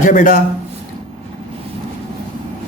अच्छा बेटा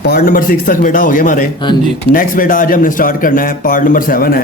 part number 6 तक बेटा हो गया हमारे। हाँ जी। नेक्स्ट बेटा आज हमने स्टार्ट करना है पार्ट नंबर 7 है।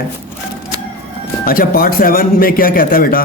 अच्छा पार्ट 7 में क्या कहता है बेटा,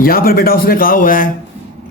यहाँ पर बेटा उसने कहा हुआ है,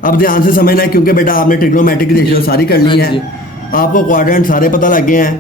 अब ध्यान से समझना है क्योंकि बेटा आपने ट्रिग्नोमेट्रिक रेशियो सारी कर ली है, आपको क्वाड्रेंट सारे पता लग गए हैं,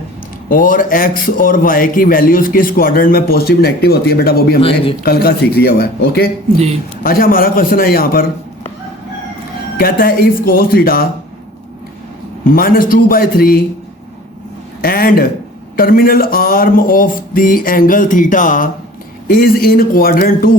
और एक्स और वाई की वैल्यूज किस क्वाड्रेंट में पॉजिटिव नेगेटिव होती है बेटा वो भी हमने कल का सीख लिया हुआ है। ओके जी। अच्छा हमारा क्वेश्चन है यहाँ पर कहता है if cos theta -2/3 and terminal arm of the angle theta is in quadrant 2।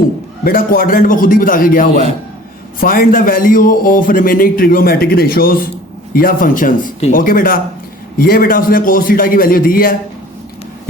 बेटा क्वाड्रेंट वो खुद ही बता के गया हुआ है। Find the value of remaining trigonometric ratios या फंक्शंस। ओके बेटा ये बेटा उसने कोस थीटा की वैल्यू दी है,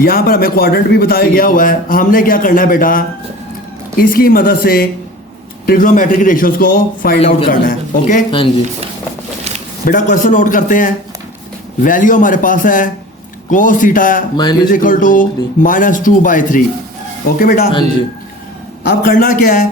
यहाँ पर हमें क्वाड्रेंट भी बताया गया हुआ है। हमने क्या करना है बेटा, इसकी मदद से ट्रिग्नोमेट्रिक रेशियोज को फाइंड आउट करना है। ओके हाँ जी। बेटा क्वेश्चन नोट करते हैं। वैल्यू हमारे पास है cos theta is equal to -2/3। Okay बेटा हाँ जी। अब करना क्या है,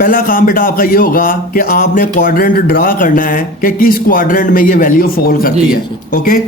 पहला काम बेटा आपका ये होगा कि आपने क्वाड्रेंट ड्रा करना है कि किस क्वाड्रेंट में ये वैल्यू फॉल करती है। ओके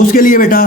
उसके लिए बेटा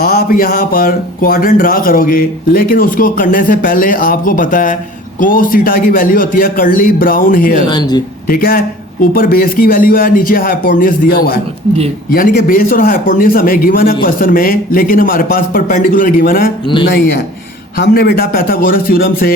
आप यहाँ पर क्वाड्रेंट ड्रा करोगे, लेकिन उसको करने से पहले आपको पता है कोस थीटा की वैल्यू होती है कर्ली ब्राउन हेयर। हाँ जी। ठीक है, ऊपर बेस की वैल्यू है, नीचे हाइपोटेन्यूज दिया हुआ है जी। यानी कि बेस और हाइपोटेन्यूज हमें गिवन है क्वेश्चन में, लेकिन हमारे पास परपेंडिकुलर गिवन है नहीं है। हमने बेटा पाइथागोरस थ्योरम से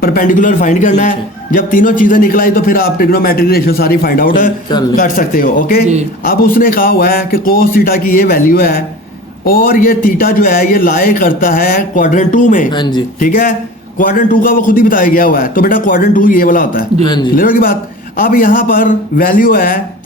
परपेंडिकुलर फाइंड करना है। जब तीनों चीजें निकल आई तो फिर आप ट्रिग्नोमेट्रिक रेशियो सारी फाइंड आउट कर सकते हो। ओके अब उसने कहा हुआ है कि कोस थीटा की ये वैल्यू है और ये थीटा जो है ये लाई करता है क्वाड्रेंट 2 में। हाँ जी। ठीक है, क्वाड्रेंट 2 का वो खुद ही बताया गया हुआ है, तो बेटा क्वाड्रेंट 2 ये वाला होता है। हाँ जी। क्लियर होगी बात। अब यहाँ पर वैल्यू है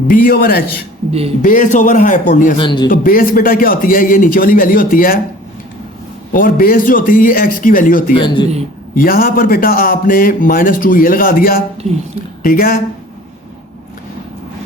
B/H बेस ओवर हाइपोटेन्यूज। तो बेस बेटा क्या होती है, ये नीचे वाली वैल्यू होती है, और बेस जो होती है ये x की वैल्यू होती है। यहाँ पर बेटा आपने -2 ये लगा दिया। ठीक है,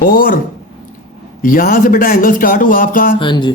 और यहां से बेटा एंगल स्टार्ट हुआ आपका। हाँ जी।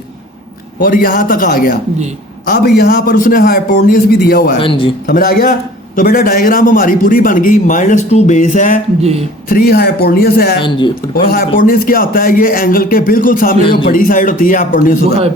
और यहां तक आ गया जी। अब यहाँ पर उसने हाइपोटेन्यूज भी दिया हुआ है। हाँ जी। समझ आ गया। तो बेटा डायग्राम हमारी पूरी बन गई। -2 बेस है जी, 3 हाइपोटेन्यूज है। हाँ जी। और हाइपोटेन्यूज क्या होता है, ये एंगल के बिल्कुल सामने जो बड़ी साइड होती है हाइपोटेन्यूज होता है।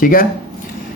ठीक है,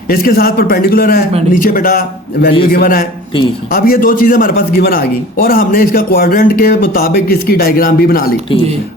इसके साथ परपेंडिकुलर है, नीचे बेटा वैल्यू गिवन है। ठीक है। अब ये दो चीजें हमारे पास गिवन आ गई और हमने इसका क्वाड्रेंट के मुताबिक इसकी डायग्राम भी बना ली।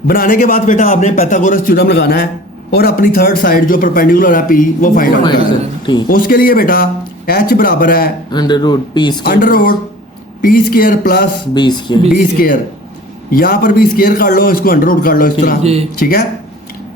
बनाने के बाद बेटा आपने पाइथागोरस थ्योरम लगाना है और अपनी थर्ड साइड जो परपेंडिकुलर है P वो फाइंड आउट करना है। उसके लिए बेटा H बराबर है under P square plus B square. यहाँ पर B स्क्वायर कर लो, इसको अंडर रूट कर लो इस तरह। ठीक है,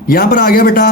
यहाँ पर आ गया बेटा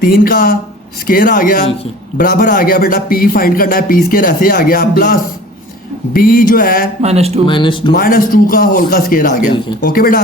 3 का स्केयर आ गया, बराबर आ गया बेटा P फाइंड करना है, P स्केयर ऐसे आ गया, प्लस B जो है -2 का होल का स्केयर आ गया। ओके बेटा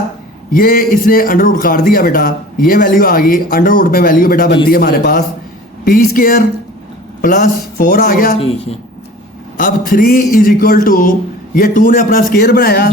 ये इसने अंडर रूट काट दिया बेटा, ये वैल्यू आ गई अंडर रूट पे वैल्यू बेटा बनती है हमारे पास P स्केयर प्लस 4 आ गया। अब 3 इज इक्वल टू ये 2 ने अपना स्केयर बनाया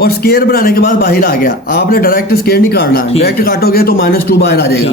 और स्केयर बनाने के बाद बाहर आ गया। आपने डायरेक्ट स्केयर नहीं काटना है, डायरेक्ट काटोगे तो -2 बाहर आ जाएगा।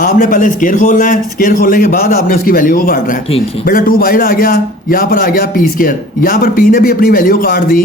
आपने पहले स्केयर खोलना है, स्केयर खोलने के बाद आपने उसकी वैल्यू को काटना है। बेटा 2 बाहर आ गया, यहाँ पर आ गया P स्केयर, यहाँ पर P ने भी अपनी वैल्यू काट दी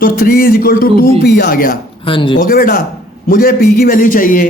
तो 3 इज इक्वल टू 2P आ गया। ओके बेटा मुझे P की वैल्यू चाहिए,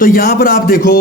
तो यहाँ पर आप देखो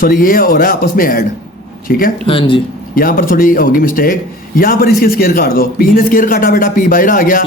सॉरी ये हो रहा है आपस में ऐड। ठीक है, हाँ जी, यहाँ पर थोड़ी होगी मिस्टेक, यहाँ पर इसके स्केयर काट दो। P ने स्केयर काटा बेटा P बाहर आ गया,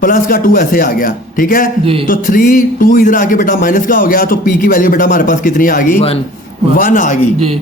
प्लस का 2 ऐसे आ गया। ठीक है, तो 3 2 इधर आके बेटा माइनस का हो गया, तो P की वैल्यू बेटा हमारे पास कितनी आ गई 1 आ गई।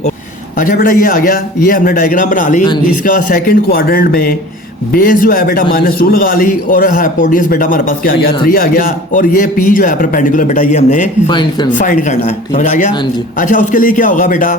अच्छा बेटा ये आ गया, ये हमने डायग्राम बना ली। इसका सेकंड क्वाड्रेंट में बेस जो है बेटा -2 लगा ली और हाइपोटेन्यूज बेटा हमारे पास क्या आ गया 3 आ गया, और ये P जो है परपेंडिकुलर बेटा ये हमने फाइंड करना है। समझ आ गया। अच्छा उसके लिए क्या होगा बेटा,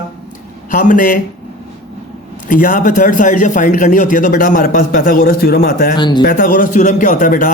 हमने यहाँ पे थर्ड साइड जब फाइंड करनी होती है तो बेटा हमारे पास पाइथागोरस थ्योरम आता है। पाइथागोरस थ्योरम क्या होता है बेटा,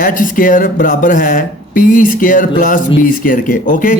H स्क्वायर बराबर है P square plus B square के। ओके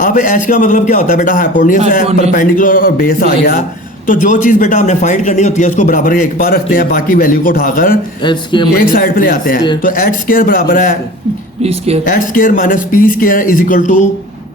अब H का मतलब क्या होता है बेटा, हाइपोटेन्यूज है, परपेंडिकुलर और बेस आ गया। तो जो चीज बेटा हमने फाइंड करनी होती है उसको बराबर एक बार रखते हैं, बाकी वैल्यू को उठाकर एक साइड पे ले आते हैं। तो H स्क्वायर बराबर है H square minus P square is equal to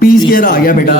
P square आ गया बेटा,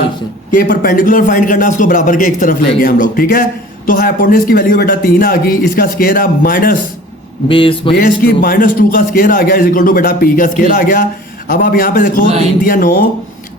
के परपेंडिकुलर फाइंड करना उसको बराबर के एक तरफ ले गए हम लोग। ठीक है, तो हाइपोटेन्यूज की वैल्यू बेटा 3 आ गई, इसका स्क्वायर अब माइनस बेस की -2 का स्क्वायर आ गया इज इक्वल टू बेटा P का स्क्वायर आ गया। अब आप यहाँ पे देखो 3 दिया 9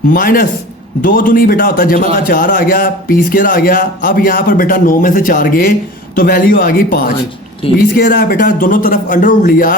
माइनस 2 दूनी बेटा होता है जमा का 4 आ गया, पी स्क्वायर आ गया। अब यहाँ पर बेटा 9 में से 4 गए तो वैल्यू आ गई 5। पी स्क्वायर है बेटा, दोनों तरफ अंडर रूट लिया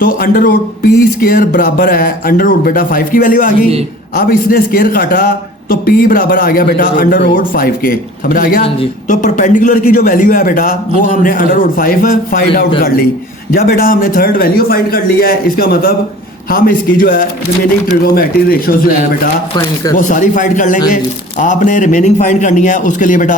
तो अंडर रूट पी स्क्वायर बराबर है अंडर रूट बेटा 5 की वैल्यू आ गई। अब इसने स्क्वायर काटा तो p बराबर आ गया बेटा अंडर रूट 5 के, समझ आ गया। तो परपेंडिकुलर की जो वैल्यू है बेटा वो हमने अंडर रूट 5 फाइंड आउट कर ली। जब बेटा हमने थर्ड वैल्यू फाइंड कर लिया है, इसका मतलब हम इसकी जो है रिमेनिंग ट्रिगोनोमेट्रिक रेशियोज जो है बेटा वो सारी फाइंड कर लेंगे। आपने रिमेनिंग फाइंड करनी है, उसके लिए बेटा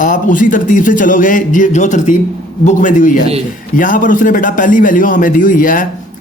आप उसी तरतीब से चलोगे जो तरतीब बुक में दी हुई है। यहाँ पर उसने बेटा पहली वैल्यू हमें दी हुई है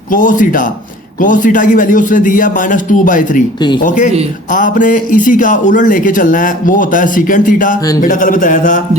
कोस थीटा की वैल्यू उसने दी है -2/3। ओके, आपने इसी का उलट लेके चलना है, वो होता है सीकेंट थीटा। बेटा कल बताया था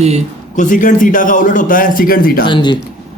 कोसेकेंट थीटा का उलट होता है सीकेंट थीटा,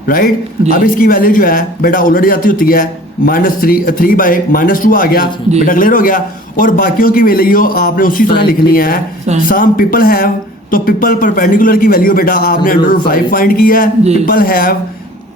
राइट। अब इसकी वैल्यू जो है बेटा उलट जाती होती है -3/-2 आ गया बेटा, क्लियर हो गया। और बाकियों की वैल्यू आपने उसी तरह लिखनी है। सम पीपल हैव, तो पीपल परपेंडिकुलर की वैल्यू बेटा आपने अंडर 5 फाइंड की है, पीपल हैव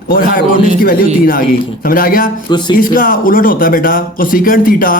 और हाइपोटेन्यूज की वैल्यू 3 आ गई, समझ आ गया। इसका उलट होता है बेटा कोसेकेंट थीटा,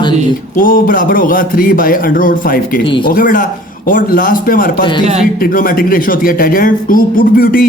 वो बराबर होगा 3/√5 के। ओके बेटा, और लास्ट पे हमारे पास तीसरी ट्रिग्नोमेट्रिक रेशियो होती है tangent to put beauty.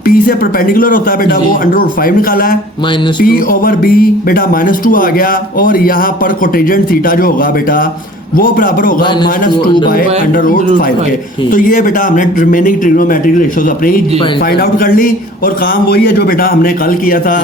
P से परपेंडिकुलर होता है बेटा वो अंडर√5 निकाला है, P/B बेटा -2 आ गया। और यहाँ पर कोटेजेंट थीटा जो होगा बेटा वो बराबर होगा -2/√5 के। तो ये बेटा हमने रिमेनिंग ट्रिग्नोमेट्रिक रेशियोज अपनी फाइंड आउट कर ली। और काम वही है जो बेटा हमने कल किया था।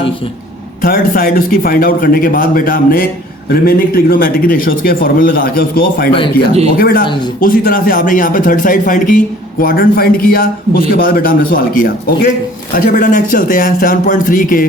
थर्ड साइड उसकी फाइंड आउट करने के बाद बेटा हमने रिमेनिंग ट्रिग्नोमेट्रिक रेशियोज के फॉर्मूला लगा के उसको फाइंड आउट किया। ओके बेटा, उसी तरह से आपने यहाँ पे थर्ड साइड फाइंड की, क्वाड्रेंट फाइंड किया, उसके बाद बेटा हमने सवाल किया। ओके, अच्छा बेटा नेक्स्ट चलते हैं 7.3 के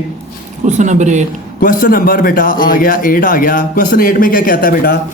क्वेश्चन नंबर 8। क्वेश्चन नंबर बेटा आ गया 8 आ गया। क्वेश्चन 8 में क्या कहता है बेटा,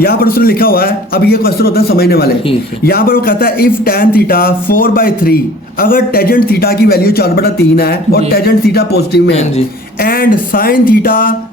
यहाँ पर उसने लिखा हुआ है, अब ये क्वेश्चन होता है समझने वाले। यहाँ पर वो कहता है इफ tan थीटा 4/3, अगर टेंजेंट थीटा की वैल्यू 4/3 है और टेंजेंट थीटा पॉजिटिव में है, एंड साइन थीटा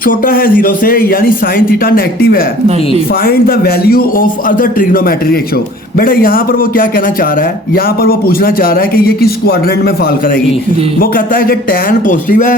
छोटा है 0 से, यानी साइन थीटा नेगेटिव है, find the value of other trigonometric ratio. बेटा यहाँ पर वो क्या कहना चाह रहा है, यहाँ पर वो पूछना चाह रहा है कि ये किस क्वाड्रेंट में फॉल करेगी। वो कहता है कि tan पॉजिटिव है,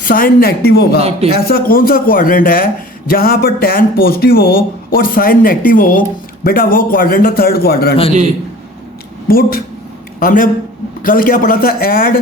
साइन नेगेटिव होगा, ऐसा कौन सा क्वाड्रेंट है जहां पर tan पॉजिटिव हो और साइन नेगेटिव हो। बेटा वो क्वाड्रेंट है थर्ड क्वाड्रेंट। पुट हमने कल क्या पढ़ा था, ऐड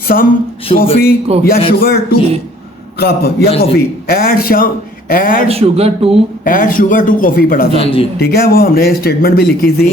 सम कॉफी या शुगर टू कप या coffee, add sugar to coffee पढ़ा था, ठीक है। वो हमने स्टेटमेंट भी लिखी थी,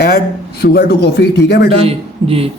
ऐड शुगर टू कॉफी, ठीक है बेटा जी।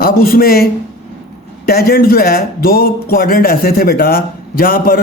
अब उसमें टेंजेंट जो है दो क्वाड्रेंट ऐसे थे बेटा जहां पर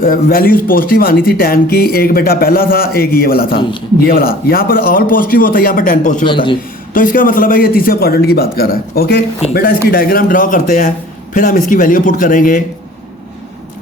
वैल्यूज पॉजिटिव आनी थी tan की, एक बेटा पहला था, एक ये वाला था, ये वाला। यहाँ पर ऑल पॉजिटिव होता है, यहाँ पर tan पॉजिटिव होता है। तो इसका मतलब है ये तीसरे क्वाड्रेंट की बात कर रहा है। ओके बेटा, इसकी डायग्राम ड्रॉ करते हैं, फिर हम इसकी वैल्यू पुट करेंगे।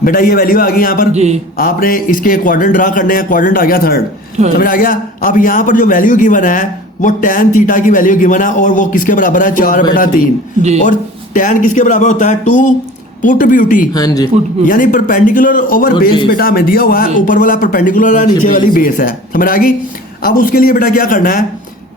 बेटा ये वैल्यू आ गई यहाँ पर, आपने इसके क्वाड्रेंट ड्रॉ करने हैं, क्वाड्रेंट आ गया थर्ड, समझ आ गया। अब यहाँ पर जो वैल्यू गिवन है वो tan थीटा की वैल्यू गिवन है और वो किसके बराबर है, 4/3। और tan किसके बराबर होता है, 2 पुट ब्यूटी, यानी परपेंडिकुलर ओवर बेस बेटा हमें दिया हुआ है, ऊपर वाला परपेंडिकुलर है, नीचे वाली बेस है, समझ आ गई। अब उसके लिए बेटा क्या करना है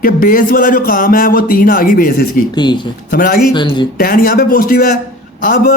कि बेस वाला जो काम है वो 3 आ गई बेस इसकी, ठीक है, समझ आ गई। tan यहाँ पे पॉजिटिव है, अब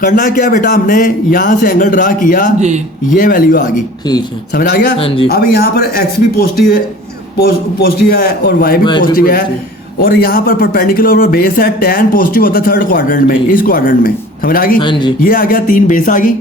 करना क्या बेटा, हमने यहाँ से एंगल ड्रा किया, ये वैल्यू आ गई, ठीक है, समझ आ गया। अब यहाँ पर x भी पॉजिटिव है और y भी पॉजिटिव है, और यहाँ पर परपेंडिकुलर और बेस है, tan पॉजिटिव होता है थर्ड क्वाड्रेंट में, इस क्वाड्रेंट में, समझ आ गई। ये आ गया 3 बेस आ गई,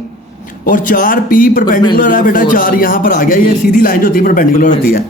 और 4 p परपेंडिकुलर है बेटा, 4 यहाँ पर आ गया। ये सीधी लाइन जो होती है परपेंडिकुलर होती है,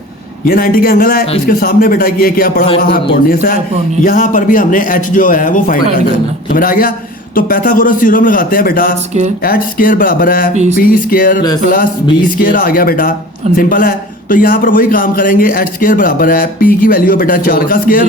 ये 90 के एंगल है। इसके सामने बेटा ये क्या पड़ा हुआ हाइपोटेन्यूज है, यहाँ पर भी हमने h जो है वो फाइंड करना है, समझ आ गया। तो पाइथागोरस थ्योरम लगाते हैं बेटा, h स्क्वायर बराबर है p square plus b square आ गया बेटा, सिंपल है। तो यहाँ पर वही काम करेंगे, h स्क्वायर बराबर है p की वैल्यू है बेटा 4 का स्क्वायर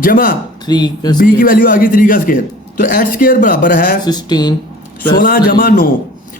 जमा b की वैल्यू आ गई 3 का स्क्वायर, तो h स्क्वायर बराबर है 16 जमा 9,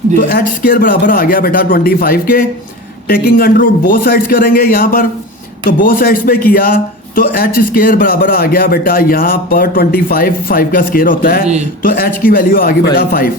तो h स्क्वायर बराबर आ गया बेटा 25 के। Taking under root both sides करेंगे यहाँ पर, तो बोथ साइड्स पे किया तो h स्क्वायर बराबर आ गया बेटा यहाँ पर 5 का स्क्वायर होता है, तो h की वैल्यू आ गई बेटा 5,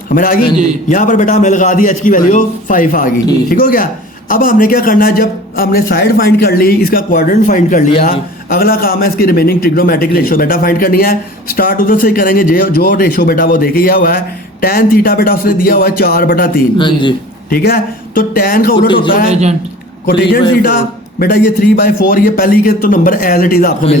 हमें आ गई। यहाँ पर बेटा हमने लगा दी h की वैल्यू 5 आ गई, ठीक हो गया। अब हमने क्या करना है, जब हमने साइड फाइंड कर ली, इसका क्वाड्रेंट फाइंड कर लिया, अगला काम है इसकी रिमेनिंग ट्रिग्नोमेट्रिक रेशियो बेटा फाइंड करनी है। स्टार्ट उधर से करेंगे, जो रेशियो बेटा वो देखे हुआ है, tan थीटा बेटा उसने दिया हुआ है 4/3, ठीक है। तो tan का उलट होता है कोटेजेंट कोटेजेंट थीटा, बेटा ये 3/4, ये पहली के तो नंबर एज इट इज आपको मिल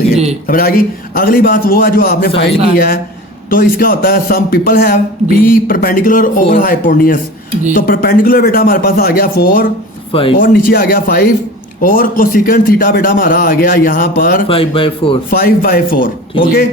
गए, जी। समझ आ गई। अगली बात वो है जो आपने फाइंड Sine। किया है, तो इसका होता है some people have be perpendicular over hypotenuse. जी। तो परपेंडिकुलर बेटा हमारे पास आ गया 4 5 और नीचे आ गया 5, और कोसेकेंट थीटा बेटा हमारा आ गया यहाँ पर 5/4 5/4, ओके।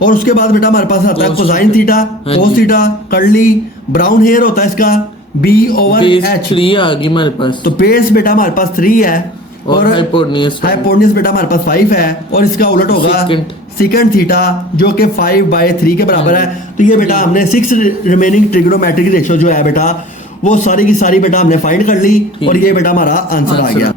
और उसके बाद बेटा हमारे पास आता है Cos कोसाइन थीटा, हाँ कोस जी। थीटा, कर्ली ब्राउन हेयर होता है इसका b ओवर बेस h। 3 आ गई हमारे पास, तो बेस बेटा हमारे पास 3 है और हाइपोटेन्यूज हाइपोटेन्यूज बेटा हमारे पास 5 है, और इसका उलट होगा Secant। सेकंड थीटा जो कि 5/3 के बराबर है। तो ये बेटा हमने 6 रिमेनिंग ट्रिग्नोमेट्रिक रेशियो जो है बेटा वो सारी की सारी बेटा हमने फाइंड कर ली, और ये बेटा हमारा आंसर आ आंसर। गया।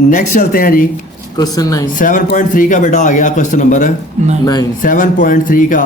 नेक्स्ट चलते हैं जी, क्वेश्चन 9 7.3 का बेटा आ गया क्वेश्चन नंबर 9 7.3 का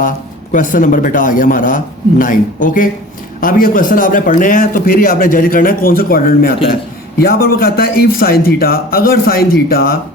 क्वेश्चन नंबर बेटा आ गया हमारा 9, ओके। अब ये क्वेश्चन आपने पढ़ने हैं तो फिर ही आपने जज करना है कौन से क्वाड्रेंट में आता है। यहाँ पर वो कहता है इफ साइन थीटा, अगर साइन थीटा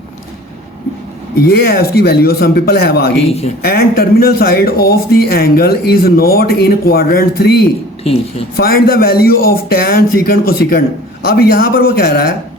ये है उसकी वैल्यू सम पीपल हैव आ गई, ठीक and terminal side of the angle is not in quadrant 3, ठीक है। Find the value of tan secant cosecant। अब यहाँ पर वो कह रहा है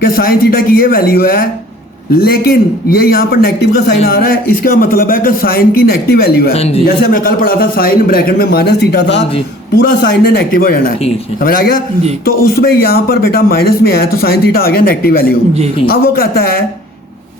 कि साइन थीटा की ये वैल्यू है, लेकिन ये यहाँ पर नेगेटिव का साइन आ रहा है, इसका मतलब है कि साइन की नेगेटिव वैल्यू हाँ है। जी। जैसे हमने कल पढ़ा था साइन ब्रैकेट में माइनस थीटा था, हाँ जी। पूरा साइन ने नेगेटिव हो जाना है, ठीक है। समझ आ गया। जी। तो उसमें यहाँ पर बेटा माइनस में है तो साइन थीटा आ गया नेगेटिव वैल्यू। जी। अब वो कहता है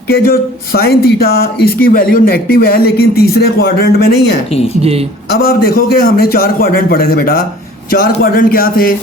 कि जो साइन थीटा इसकी वैल्यू नेगेटिव है लेकिन तीसरे क्वाड्रेंट में नहीं है। ठीक है। जी अब आप देखो कि हमने 4 क्वाड्रेंट पढ़े थे बेटा, 4 क्वाड्रेंट क्या थे,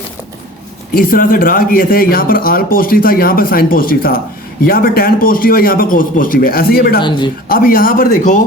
इस तरह से ड्रा किए थे। यहाँ पर आल पॉजिटिव था, यहाँ पर साइन पॉजिटिव था, यहाँ पे tan पॉजिटिव है, यहाँ पे कोस पॉजिटिव है, ऐसे ही है बेटा। हाँ जी। अब यहाँ पर देखो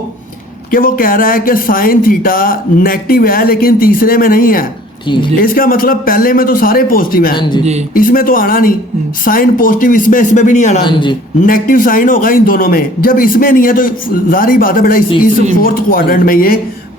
कि वो कह रहा है कि साइन थीटा नेगेटिव है लेकिन तीसरे में नहीं है। ठीक है। इसका मतलब पहले में तो सारे पॉजिटिव हाँ हैं, जी। जी इसमें तो आना नहीं। साइन पॉजिटिव इसमें भी नहीं आना, हाँ जी। नेगेटिव साइन होगा इन दोनों में। जब इसमें नहीं है तो जाहिर बात है बेटा इस तीसरी- फोर्थ क्वाड्रेंट में ये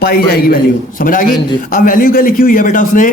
पाई जाएगी वैल्यू, समझ आ हाँ जी। गई। अब वैल्यू क्या लिखी हुई है बेटा उसने,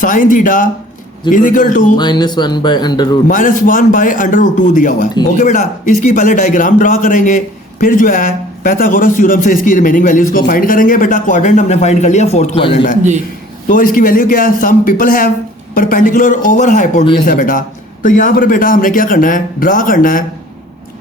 sine theta is equal to -1/√2 -1/√2 दिया हुआ है, ओके बेटा। इसकी पहले डायग्राम ड्रा करेंगे, फिर जो है पाइथागोरस थ्योरम से इसकी रिमेनिंग वैल्यूज को फाइंड करेंगे। बेटा क्वाड्रेंट हमने फाइंड कर लिया, फोर्थ क्वाड्रेंट है, जी तो इसकी वैल्यू क्या है, some people have perpendicular over hypotenuse है बेटा। तो यहाँ पर बेटा हमने क्या करना है, ड्रा करना है।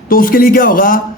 तो उसके लिए क्या होगा,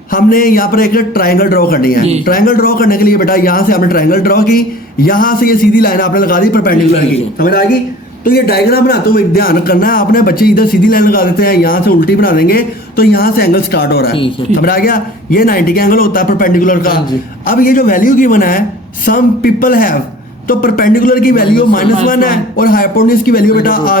हमने यहाँ पर एक ट्रायंगल ड्रॉ करनी है। जी। ट्रायंगल ड्रॉ करने के लिए बेटा यहाँ से हमने ट्रायंगल ड्रॉ की, यहाँ से ये सीधी लाइन आपने लगा दी परपेंडिकुलर की, समझ आ गई। तो ये डायग्राम बनाते हुए ध्यान करना है आपने, बच्चे इधर सीधी लाइन लगा देते हैं, यहाँ से उल्टी बना देंगे तो यहाँ से एंगल स्टार्ट हो रहा ठीक है, है। समझ आ गया। ये 90 का एंगल होता है परपेंडिकुलर का। हाँ जी। अब ये जो वैल्यू गिवन है सम पीपल हैव, तो परपेंडिकुलर की वैल्यू -1 है और हाइपोटेन्यूज की वैल्यू बेटा आ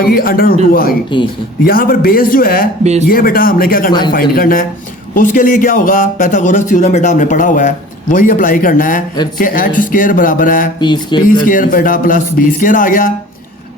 गई √2 आ गई। ठीक है। यहाँ पर बेस जो है बेस ये बेटा हमने क्या करना है, Find फाइंड करना करना है। उसके लिए क्या होगा, पाइथागोरस थ्योरम बेटा हमने पढ़ा हुआ है, वही अप्लाई करना है H कि square h² बराबर है P p square plus square B बेटा प्लस b² आ गया।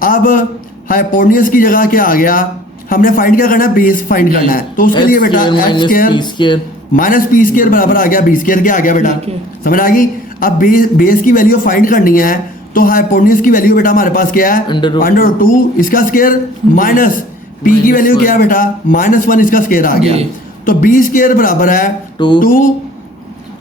अब हाइपोटेन्यूज की जगह क्या आ गया, हमने फाइंड क्या करना है, बेस फाइंड करना है। तो उसके लिए बेटा h² माइनस p² बराबर आ गया b² क्या आ गया बेटा, ठीक है। समझ आ गई। अब बेस की वैल्यू फाइंड करनी है, तो हाइपोटेन्यूज की वैल्यू बेटा हमारे पास क्या है, √2 इसका स्क्वायर माइनस p की वैल्यू क्या है बेटा, -1 इसका स्क्वायर आ गया। जी। तो b² बराबर है 2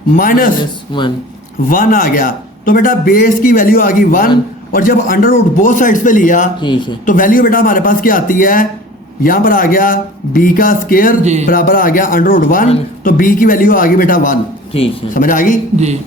माइनस 1 आ गया। तो बेटा बेस की वैल्यू आ गई 1, और जब अंडर बोथ साइड्स पे लिया ठीक है। तो वैल्यू बेटा हमारे पास क्या आती है, यहाँ पर आ गया b का स्क्वायर जी। बराबर आ गया √1, तो b की वैल्यू आ गई बेटा 1, ठीक है। समझ आ गई, जी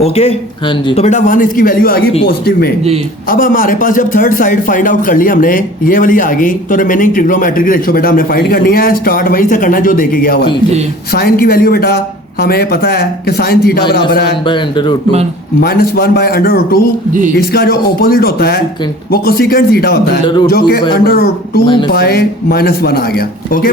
ओके। हाँ जी। तो बेटा 1 इसकी वैल्यू आ गई ठीक। पॉजिटिव में। जी। अब हमारे पास जब थर्ड साइड फाइंड आउट कर लिया हमने, ये वाली आ गई, तो रिमेनिंग ट्रिग्नोमेट्रिक रेशियो बेटा हमने फाइंड करनी है। स्टार्ट वहीं से करना है जो देके गया हुआ ठीक है। जी साइन की वैल्यू बेटा हमें पता है कि साइन थीटा बराबर है -1/√2 -1/√2। जी। इसका जो ऑपोजिट होता है Secant। वो कोसेकेंट थीटा होता है, √2 जो कि by √2/-1 आ गया, ओके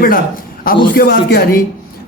बेटा। अब Cos उसके बाद theta। क्या जी,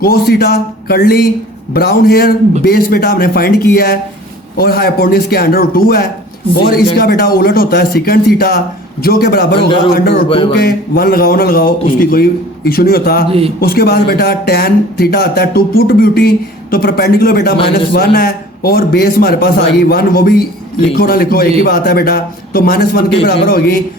cos theta, curly brown hair, base बेटा हमने फाइंड किया है, और हाइपोटेन्यूज के √2 है, और Secant। इसका बेटा उलट होता है सेकंड थीटा, जो के बराबर होगा √2 के 1 लगाओ ना लगाओ उसकी कोई इशू नहीं होता। जी। उसके बाद बेटा tan थीटा आता है, टू पुट ब्यूटी, तो परपेंडिकुलर बेटा -1 है, और बेस हमारे पास आ गई 1, वो भी लिखो ना लिखो एक ही जी। बात है बेटा, तो -1 के ठीक बराबर है। होगी।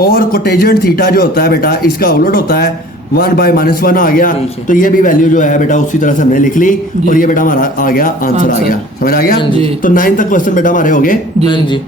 और कोटेजेंट थीटा जो होता है बेटा इसका उलट होता है, 1/-1 आ गया। ठीक है। तो ये भी वैल्यू जो है बेटा उसी तरह से हमने लिख ली, जी। और ये बेटा हमारा आ गया आंसर आ आंसर। गया, समझ आ गया। हाँ जी। तो 9 तक क्वेश्चन बेटा हमारे हो गए, हाँ जी।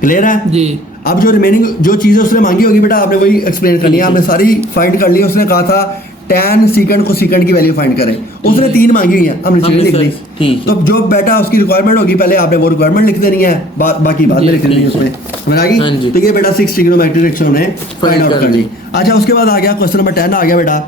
क्लियर है। जी अब जो रिमेनिंग जो चीजें उसने मांगी होगी बेटा आपने वही एक्सप्लेन करनी है। आपने सारी फाइंड कर ली। उसने कहा था tan सीकेंड को सीकेंड की वैल्यू फाइंड करें, उसने 3 मांगी हुई है, हमने 6 लिख दी। ठीक है। तो जो बेटा उसकी रिक्वायरमेंट होगी पहले आपने वो रिक्वायरमेंट लिख देनी है, बाकी बाद में लिख देनी है उसमें, समझ आ हाँ गई। जी। तो ये बेटा 6 ट्रिग्नोमेट्रिक रेशियो ने फाइंड आउट कर ली। अच्छा उसके बाद आ गया क्वेश्चन नंबर 10 आ गया बेटा।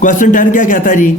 क्वेश्चन 10 क्या कहता है जी?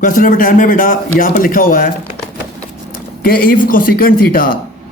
क्वेश्चन नंबर 10 में बेटा यहाँ पर लिखा हुआ है कि इफ कोसेकेंट थीटा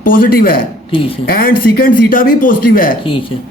पॉजिटिव है ठीक है। एंड सेकेंड थीटा भी पॉजिटिव है, ठीक है।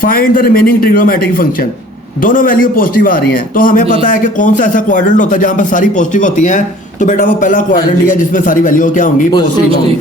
Find the remaining trigonometric function. दोनों वैल्यू पॉजिटिव आ रही हैं, तो हमें पता है कि कौन सा ऐसा क्वाड्रेंट होता है जहां पर सारी पॉजिटिव होती हैं। तो बेटा वो पहला क्वाड्रेंट लिया जिसमें सारी वैल्यू क्या होंगी? पॉजिटिव होंगी।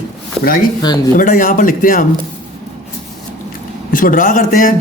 हाँ जी। तो बेटा यहाँ पर लिखते हैं हम, इसको ड्रा करते हैं।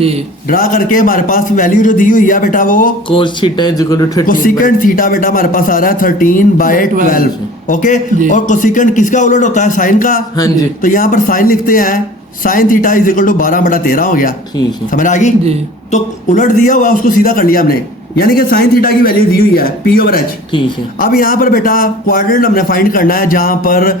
ड्रा करके हमारे पास वैल्यू जो दी हुई है बेटा वो cos theta is equal to 13 cosecant theta बेटा हमारे पास आ रहा है 13/12। ओके, और कोसेकेंट किसका उलट होता है? साइन का। हाँ जी। तो यहाँ पर साइन लिखते हैं, sine theta is equal to 12/13 हो गया। ठीक है। समझ आ गई? तो उलट दिया हुआ उसको सीधा कर लिया हमने, यानी कि साइन थीटा की वैल्यू दी हुई है P/H। ठीक है। अब यहाँ पर बेटा क्वाड्रेंट हमने फाइंड करना है जहां पर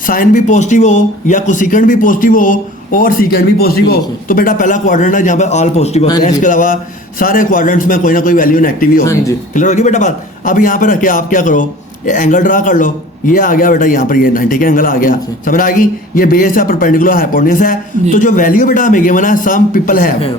साइन भी पॉजिटिव हो या कोसेकेंट भी पॉजिटिव हो और सीकेंट भी पॉजिटिव हो। तो बेटा पहला क्वाड्रेंट है जहां पर ऑल पॉजिटिव होते हैं, इसके अलावा सारे क्वाड्रेंट्स में कोई ना कोई वैल्यू नेगेटिव ही होगी। क्लियर होगी बेटा बात? अब यहाँ पर रखे आप क्या करो, एंगल ड्रा कर लो। ये आ गया बेटा यहाँ पर, ये 90 का एंगल आ गया, समझ आ गई। ये बेस है, परपेंडिकुलर हाइपोटेन्यूस है। तो जो वैल्यू बेटा हमें गिवन है सम पीपल हैव,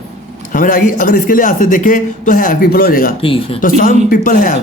हमें आ गई। अगर इसके लिए से देखे तो हैव पीपल हो जाएगा। ठीक है। तो सम पीपल हैव,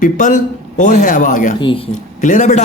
पीपल और हैव आ गया। ठीक है। क्लियर है बेटा?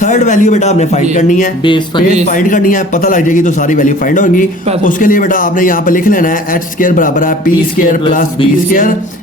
थर्ड वैल्यू बेटा आपने फाइंड करनी है, बेस फाइंड करनी है, पता लग जाएगी तो सारी वैल्यू फाइंड होगी। उसके लिए बेटा आपने यहाँ पर लिख लेना है h² बराबर है p² प्लस b²।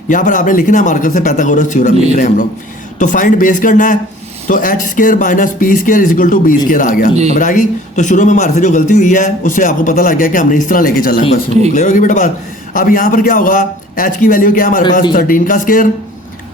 यहाँ पर आपने लिखना है मार्कर से पाइथागोरस थ्योरम लिख रहे हैं हम लोग। तो फाइंड बेस करना है, तो h² minus p² is equal to b² आ गया। समझ आ गई? तो शुरू में हमारे से जो गलती हुई है उससे आपको पता लग गया कि हमने इस तरह लेके चलना है। बस क्लियर होगी बेटा बात? अब यहाँ पर क्या होगा, h की वैल्यू क्या है हमारे पास 13 का स्क्वायर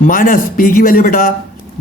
माइनस p की वैल्यू बेटा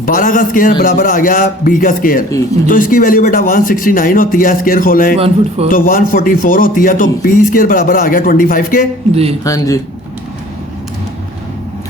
12 का स्क्वायर बराबर आ गया b का स्क्वायर। तो इसकी वैल्यू बेटा 169 होती है, स्क्वायर खोलें तो 144 होती है। तो p² बराबर आ गया 25 के जी। हाँ जी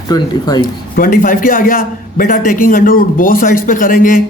25 के आ गया बेटा। Taking under root both sides पे करेंगे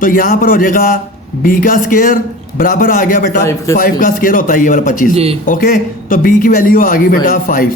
तो यहाँ पर हो जाएगा b का स्क्वायर बराबर आ गया बेटा 5 का स्क्वायर होता है ये वाला 25। ओके, तो b की वैल्यू आ गई बेटा 5।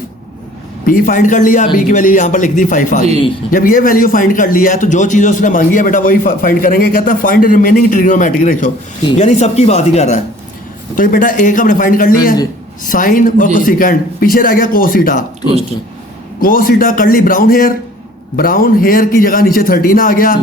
p फाइंड कर लिया, b की वैल्यू यहाँ पर लिख दी 5 आ गई। जब ये वैल्यू फाइंड कर लिया है तो जो चीजें उसने मांगी है बेटा वही फाइंड करेंगे। कहता है फाइंड रिमेनिंग ट्रिग्नोमेट्रिक रेशियो, यानी सबकी बात ही कर रहा है। तो ये बेटा एक हमने फाइंड कर लिया है, साइन और कोसेकेंट। पीछे रह गया कोस थीटा। कोस थीटा कर ली ब्राउन हेयर की जगह नीचे 13 आ गया।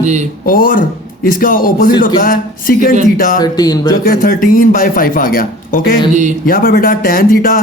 और इसका ऑपोजिट होता है सेकेंड थीटा जो कि 13/5 आ गया। ओके, यहाँ पर बेटा tan theta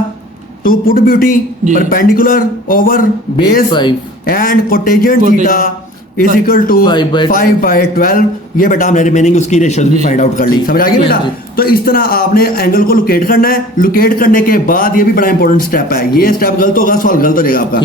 to put beauty perpendicular over base and cotangent theta is equal to 5/12। ये बेटा हमने रिमेनिंग उसकी रेशियोज भी फाइंड आउट कर ली। समझ आ गई बेटा? तो इस तरह आपने एंगल को लोकेट करना है। लोकेट करने के बाद ये भी बड़ा इंपॉर्टेंट स्टेप है, ये स्टेप गलत होगा सॉल्व गलत हो जाएगा आपका।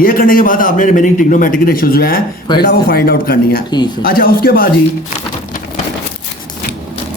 ये करने के बाद आपने रिमेनिंग ट्रिग्नोमेट्रिक रेशियोज जो है बेटा वो फाइंड आउट करनी है। अच्छा उसके बाद जी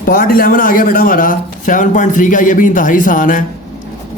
पार्ट 11 आ गया बेटा हमारा 7.3 का। ये भी इंतहाई आसान है,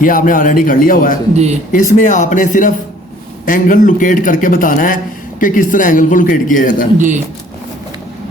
ये आपने ऑलरेडी कर लिया हुआ है। इसमें आपने सिर्फ एंगल लोकेट करके बताना है कि किस तरह एंगल को लोकेट किया जाता है जी।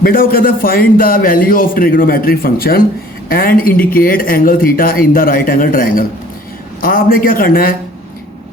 बेटा वो कहता है find the value of trigonometric function and indicate angle theta in the right angle triangle. आपने क्या करना है,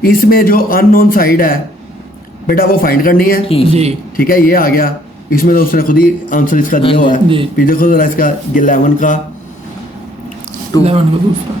इसमें जो अननोन साइड है बेटा वो फाइंड करनी है जी। ठीक है, ये आ गया। इसमें तो उसने खुद ही आंसर इसका दिया हुआ है। देखो जरा इसका 11 का दूसरा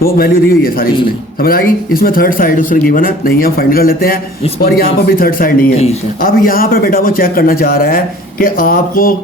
वो वैल्यू दी हुई है सारी उसने। समझ आ गई? इसमें थर्ड साइड उसने गिवन है नहीं है, फाइंड कर लेते हैं। और यहाँ पर भी थर्ड साइड नहीं है। अब यहाँ पर बेटा वो चेक करना चाह रहा है कि आपको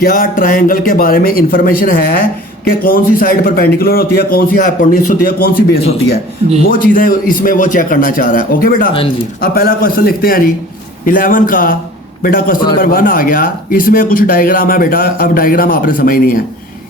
क्या ट्रायंगल के बारे में इंफॉर्मेशन है कि कौन सी साइड परपेंडिकुलर होती है, कौन सी हाइपोटेन्यूज होती है, कौन सी बेस होती है। वो चीजें इसमें वो चेक करना चाह रहा है। ओके बेटा, अब पहला क्वेश्चन लिखते हैं जी 11 का बेटा। क्वेश्चन नंबर 1 आ गया। इसमें कुछ डायग्राम है बेटा। अब डायग्राम आपने समझनी है।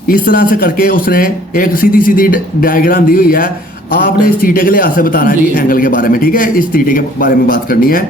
इस तरह से करके उसने एक सीधी सीधी डायग्राम दी हुई है। आपने इस थीटे के लिहाज से बताना है जी एंगल के बारे में। ठीक है, इस थीटे के बारे में बात करनी है।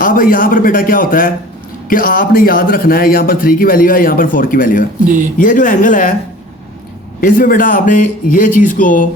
अब यहाँ पर बेटा क्या होता है कि आपने याद रखना है, यहाँ पर 3 की वैल्यू है, यहाँ पर 4 की वैल्यू है। ये जो एंगल है इसमें बेटा आपने ये चीज को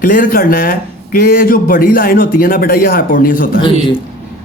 क्लियर करना है कि जो बड़ी लाइन होती है ना बेटा ये हाइपोटेन्यूज होता है।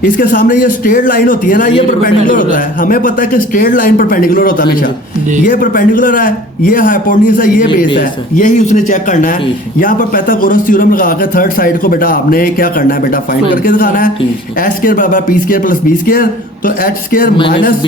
इसके सामने ये स्ट्रेट लाइन होती है ना, ये परपेंडिकुलर होता है। हमें पता है कि स्ट्रेट लाइन परपेंडिकुलर होता है हमेशा। जी। ये परपेंडिकुलर है, ये हाइपोटेन्यूज है, ये बेस है, यही उसने चेक करना है। यहाँ पर पाइथागोरस थ्योरम लगा के थर्ड साइड को बेटा आपने क्या करना है बेटा, फाइंड करके दिखाना है। एच स्क्वायर बराबर P square plus B square, तो H square minus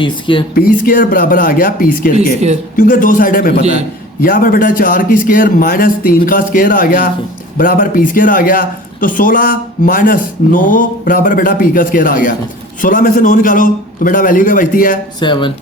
P square बराबर आ गया पी स्क्वायर के, क्योंकि दो साइड हमें पता है। यहाँ पर बेटा 4 की स्क्वायर माइनस 3 का स्क्वायर आ गया बराबर पी स्क्वायर आ गया, तो 16 माइनस 9 बराबर बेटा पी का स्क्वायर आ गया। 16 में से 9 निकालो तो बेटा वैल्यू क्या बचती है, 7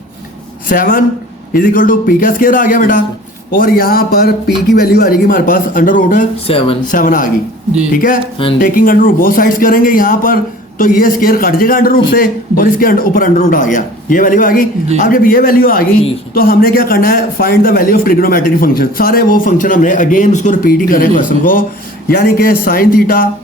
इज इक्वल टू पी का स्क्वायर आ गया बेटा। और यहाँ पर पी की वैल्यू आ जाएगी हमारे पास अंडर रूट 7 आ गई, ठीक है। Taking under root both sides करेंगे यहाँ पर, तो ये स्क्वायर कट जाएगा अंडर रूट से और इसके ऊपर अंडर रूट आ गया, ये वैल्यू आ गई। अब जब ये वैल्यू आ गई तो हमने क्या करना है, find the value of trigonometric function. सारे वो फंक्शन हमने अगेन उसको रिपीट ही करने क्वेश्चन को, यानी कि साइन थीटा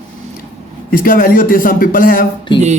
इसका वैल्यू होती है सम पीपल हैव,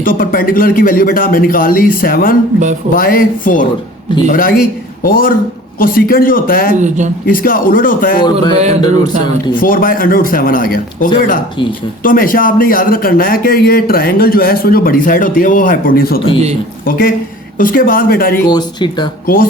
तो परपेंडिकुलर की वैल्यू बेटा हमने निकाल ली 7/4 और आ गई। और कोसेकेंट जो होता है इसका उलट होता है 4/√7 आ गया। ओके बेटा, तो हमेशा आपने याद करना है कि ये ट्रायंगल जो है इसमें जो बड़ी साइड होती है वो हाइपोटेन्यूज होता है। ओके, उसके बाद बेटा जी cos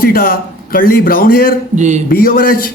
theta curly brown hair B over H,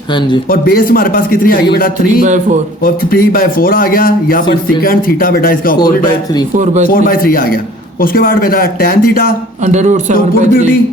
और बेस हमारे पास कितनी आ गई बेटा 3/4 और 3/4 आ गया। यहाँ पर सेकंड थीटा बेटा इसका ऑपोजिट है 4/3 आ गया। उसके बाद बेटा tan थीटा √7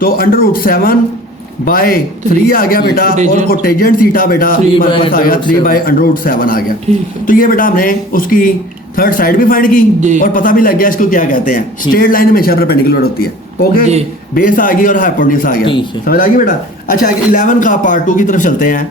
तो √7/3 आ गया बेटा, और कोटेजेंट थीटा बेटा हमारे पास आ गया 3/√7 आ गया। तो ये बेटा हमने उसकी थर्ड साइड भी फाइंड की और पता भी लग गया इसको क्या कहते हैं। स्ट्रेट लाइन हमेशा परपेंडिकुलर होती है। ओके, बेस आ गई और हाइपोटेन्यूज आ गया, समझ आ गई बेटा। अच्छा 11 का पार्ट 2 की तरफ चलते हैं।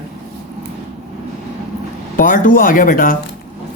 पार्ट 2 आ गया बेटा,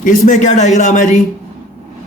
इसमें क्या डायग्राम है जी,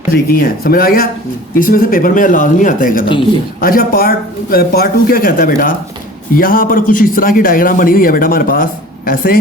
ट्रिकी है, समझ आ गया। इसमें से पेपर में लाजमी आता है कदम। अच्छा पार्ट 2 क्या कहता है बेटा, यहाँ पर कुछ इस तरह की डायग्राम बनी हुई है बेटा हमारे पास, ऐसे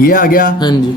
ये आ गया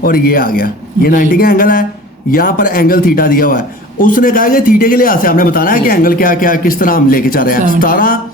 और ये आ गया, ये 90 का एंगल है, यहाँ पर एंगल थीटा दिया हुआ है। उसने कहा कि थीटे के लिए से आपने बताना है कि एंगल क्या क्या किस तरह हम लेके चल रहे हैं। 17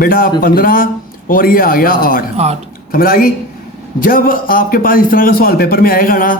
बेटा 15 और ये आ गया 8, समझ आ गई। जब आपके पास इस तरह का सवाल पेपर में आएगा ना,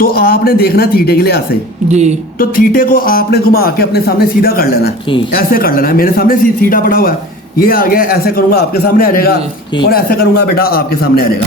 तो आपने देखना थीटे के लिए से जी, तो थीटे को आपने घुमा के अपने सामने सीधा कर लेना है, ऐसे कर लेना है। मेरे सामने थीटा पड़ा हुआ है, ये आ गया, ऐसे करूंगा आपके सामने आ जाएगा, और ऐसे करूंगा बेटा आपके सामने आ जाएगा।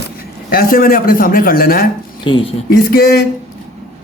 ऐसे मैंने अपने सामने कर लेना है, ठीक है। इसके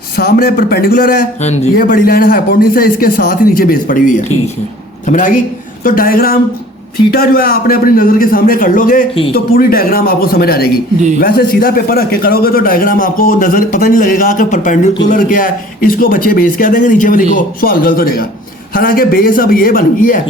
सामने परपेंडिकुलर है, ये बड़ी लाइन हाइपोटेन्यूज है, इसके साथ ही नीचे बेस पड़ी हुई है, ठीक है, समझ आ गई। तो डायग्राम थीटा जो है आपने अपनी नजर के सामने कर लोगे तो पूरी डायग्राम आपको समझ आ जाएगी। वैसे सीधा पेपर रख के करोगे तो डायग्राम आपको नजर पता नहीं लगेगा कि परपेंडिकुलर क्या है, इसको बच्चे बेस कह देंगे, नीचे में लिखो, सवाल गलत हो जाएगा। हालांकि बेस अब ये बन गई है,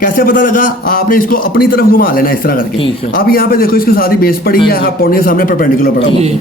कैसे पता लगा, आपने इसको अपनी तरफ घुमा लेना इस तरह करके। अब यहाँ पे देखो इसके साथ ही बेस पड़ी है, हाइपोटेन्यूज सामने परपेंडिकुलर पड़ा हुआ है।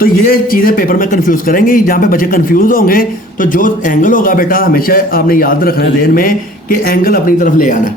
तो ये चीजें पेपर में कंफ्यूज करेंगे, जहाँ पे बच्चे कंफ्यूज होंगे तो जो एंगल होगा बेटा हमेशा आपने याद रखना है ध्यान में कि एंगल अपनी तरफ ले आना है,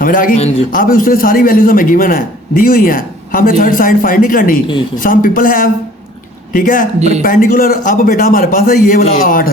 हमें आ गई। अब उसने सारी वैल्यूज हमें गिवन है, दी हुई है, हमने थर्ड साइड फाइंड नहीं करनी। सम पीपल हैव, ठीक है, परपेंडिकुलर अब बेटा हमारे पास है ये वाला 8,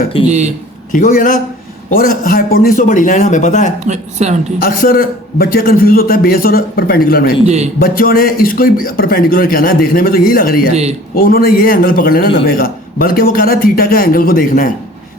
ठीक हो गया ना। और हाइपोटेन्यूज तो बड़ी लाइन हमें पता है 70। अक्सर बच्चे कंफ्यूज होते हैं बेस और परपेंडिकुलर में, बच्चों ने इसको ही परपेंडिकुलर कहना है, देखने में तो यही लग रही है, उन्होंने ये एंगल पकड़ लेना 90 का, बल्कि वो कह रहा है थीटा का एंगल को देखना है।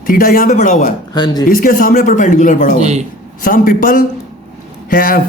थीटा यहाँ पे पड़ा हुआ है, इसके सामने परपेंडिकुलर पड़ा हुआ है। सम पीपल हैव,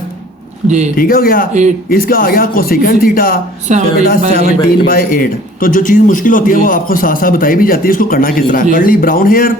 ठीक हो गया। इसका आ गया कोसेकेंट थीटा 17/8। तो जो चीज मुश्किल होती है वो आपको साथ साथ बताई भी जाती है, इसको करना किस तरह। कर्ली ब्राउन हेयर,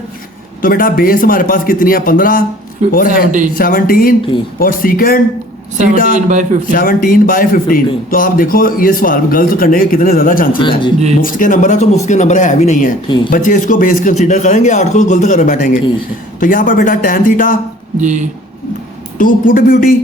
तो बेटा बेस हमारे पास कितनी है 15 और 17 और सेकंड थीटा 17/15। तो आप देखो ये सवाल गलत करने के कितने ज्यादा चांसेस हैं। मुफ्त के नंबर है तो मुफ्त के नंबर है भी नहीं है, बच्चे इसको बेस कंसीडर करेंगे, 8 को गलत कर बैठेंगे। तो यहाँ पर बेटा tan theta to put beauty,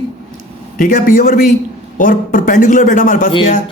ठीक है, पी ओवर बी, और परपेंडिकुलर बेटा हमारे पास क्या है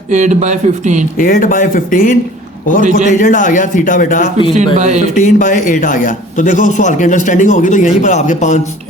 8/15 और कोटेजेंट आ गया थीटा बेटा 15/8 आ गया। तो देखो सवाल की अंडरस्टैंडिंग होगी तो यहीं पर आपके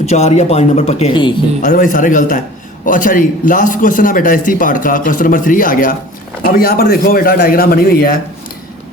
4 या 5 नंबर पक्के हैं, अदरवाइज सारे गलत हैं। अच्छा जी, लास्ट क्वेश्चन है बेटा इसी पार्ट का, क्वेश्चन नंबर 3 आ गया। अब यहाँ पर देखो बेटा डायग्राम बनी हुई है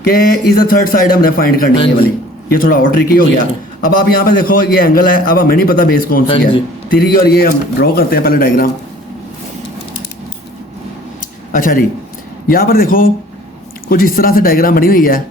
कि इज द थर्ड साइड हमने फाइंड करनी है वाली, ये थोड़ा और ट्रिकी हो गया। अब आप यहाँ पे देखो ये एंगल है, अब हमें नहीं पता बेस कौन सी है, 3 और ये हम ड्रॉ करते हैं पहले डायग्राम। अच्छा जी, यहाँ पर देखो कुछ इस तरह से डायग्राम बनी हुई है,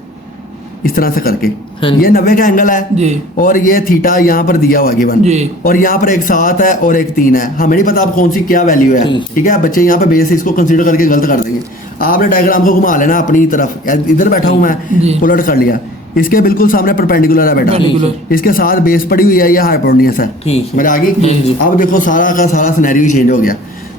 इस तरह से करके हाँ जी। ये 90 का एंगल है जी और ये थीटा यहाँ पर दिया हुआ गिवन जी। और यहाँ पर एक 7 है और एक 3 है। हमें नहीं पता अब कौन सी क्या वैल्यू है, ठीक है। बच्चे यहाँ पे बेस इसको कंसीडर करके गलत कर देंगे। आपने डायग्राम को घुमा लेना अपनी तरफ, इधर बैठा हूँ जी। मैं, उलट कर लिया। इसके बिल्कुल सामने परपेंडिकुलर है बेटा, Perpendicular। इसके साथ बेस पड़ी हुई है, ये हाइपोटेन्यूज है। ठीक है। मेरा आगे जी। अब देखो सारा का सारा सिनेरियो चेंज हो गया।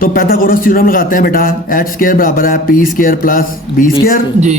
तो पाइथागोरस थ्योरम लगाते हैं बेटा, एच स्क्वायर बराबर है P square plus B square. जी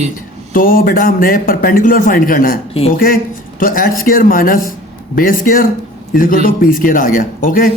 तो बेटा हमने परपेंडिकुलर फाइंड करना है, ठीक। ओके। तो H square minus base square is equal to P square आ गया, ओके।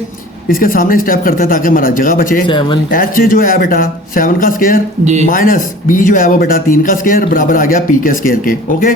इसके सामने स्टेप करते हैं ताकि हमारा जगह बचे। 7 एच जो है बेटा 7 का जी। स्क्वायर माइनस बी जो है वो बेटा 3 का स्क्वायर बराबर आ गया पी के स्क्वायर के, ओके।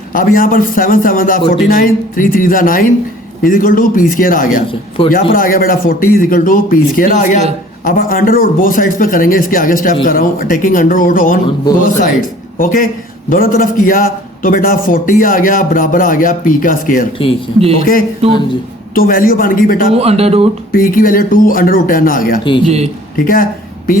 अब यहाँ पर 7 7 दा 49, 3 3 दा 9 is equal to P square आ गया। ठीक है, 40। यहाँ पर आ गया बेटा 40 is equal to P square आ गया। अब अंडर रूट बोथ साइड्स पे करेंगे, इसके आगे स्टेप कर रहा हूँ, taking under root on both both sides, okay. दोनों तरफ किया तो बेटा 40 आ गया बराबर आ गया पी का स्क्वायर, ठीक है। जी ओके। टू हाँ जी। तो वैल्यू बन गई बेटा 2 अंडर रूट पी की वैल्यू 2 अंडर रूट 10 आ गया, ठीक जी है। ठीक है। पी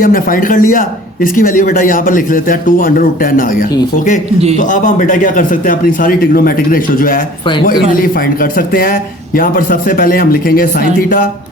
हमने फाइंड कर लिया, इसकी वैल्यू बेटा यहाँ पर लिख लेते हैं 2 अंडर रूट 10 आ गया, ठीक है। ओके। जी। तो अब हम बेटा क्या कर सकते हैं, अपनी सारी ट्रिग्नोमेट्रिक रेशियो जो है Find वो कर- इजीली फाइंड कर सकते हैं। यहाँ पर सबसे पहले हम लिखेंगे sine Sin- theta.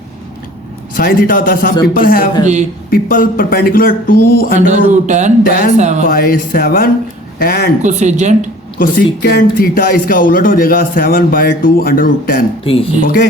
Sine theta होता है some Some people people have have- जी people perpendicular 2 under Under root root 10 by 10 7 by 7 and cosecant cosecant theta इसका उलट हो जाएगा 7 बाय 2 अंडर रूट 10, ठीक है। ओके।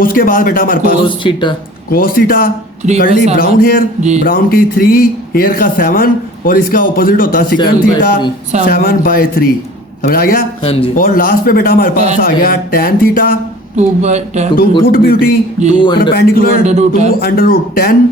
उसके बाद बेटा हमारे पास cos theta cos theta 3 by curly 7 brown hair, जी। ब्राउन की 3 हेयर का 7 और इसका ऑपोजिट होता है सिकेंड 7 by थीटा 3 7 बाय 3, समझ आ गया। हाँ जी। और लास्ट पे बेटा हमारे पास Tan आ गया tan थीटा 2 by 10 टू पुट ब्यूटी जी। 2 under- perpendicular 2 to under root 10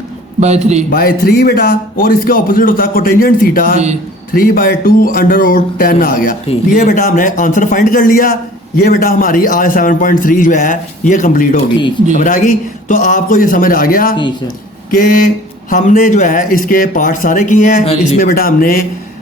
by 3 by 3 बेटा और इसका ऑपोजिट होता है कोटेंजेंट थीटा जी। 3 बाय 2 अंडर रूट 10 आ गया। ठीक। ये बेटा हमने आंसर फाइंड कर लिया। ये बेटा हमारी आज 7.3 जो है ये कंप्लीट होगी, ठीक। जी। समझ आ गई। तो आपको ये समझ आ गया ठीक है। कि हमने जो है इसके पार्ट सारे किए हाँ हैं। जी। इसमें बेटा हमने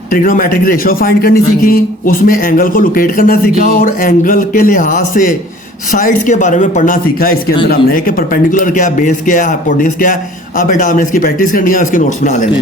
ट्रिग्नोमेट्रिक रेशियो फाइंड करनी हाँ सीखी, उसमें एंगल को लोकेट करना सीखा जी। और एंगल के लिहाज से साइड्स के बारे में पढ़ना सीखा। इसके अंदर हाँ जी। हमने कि परपेंडिकुलर क्या है, बेस क्या है, हाइपोटेन्यूज क्या है। अब बेटा हमने इसकी प्रैक्टिस करनी है, उसके नोट्स बना लेने हैं।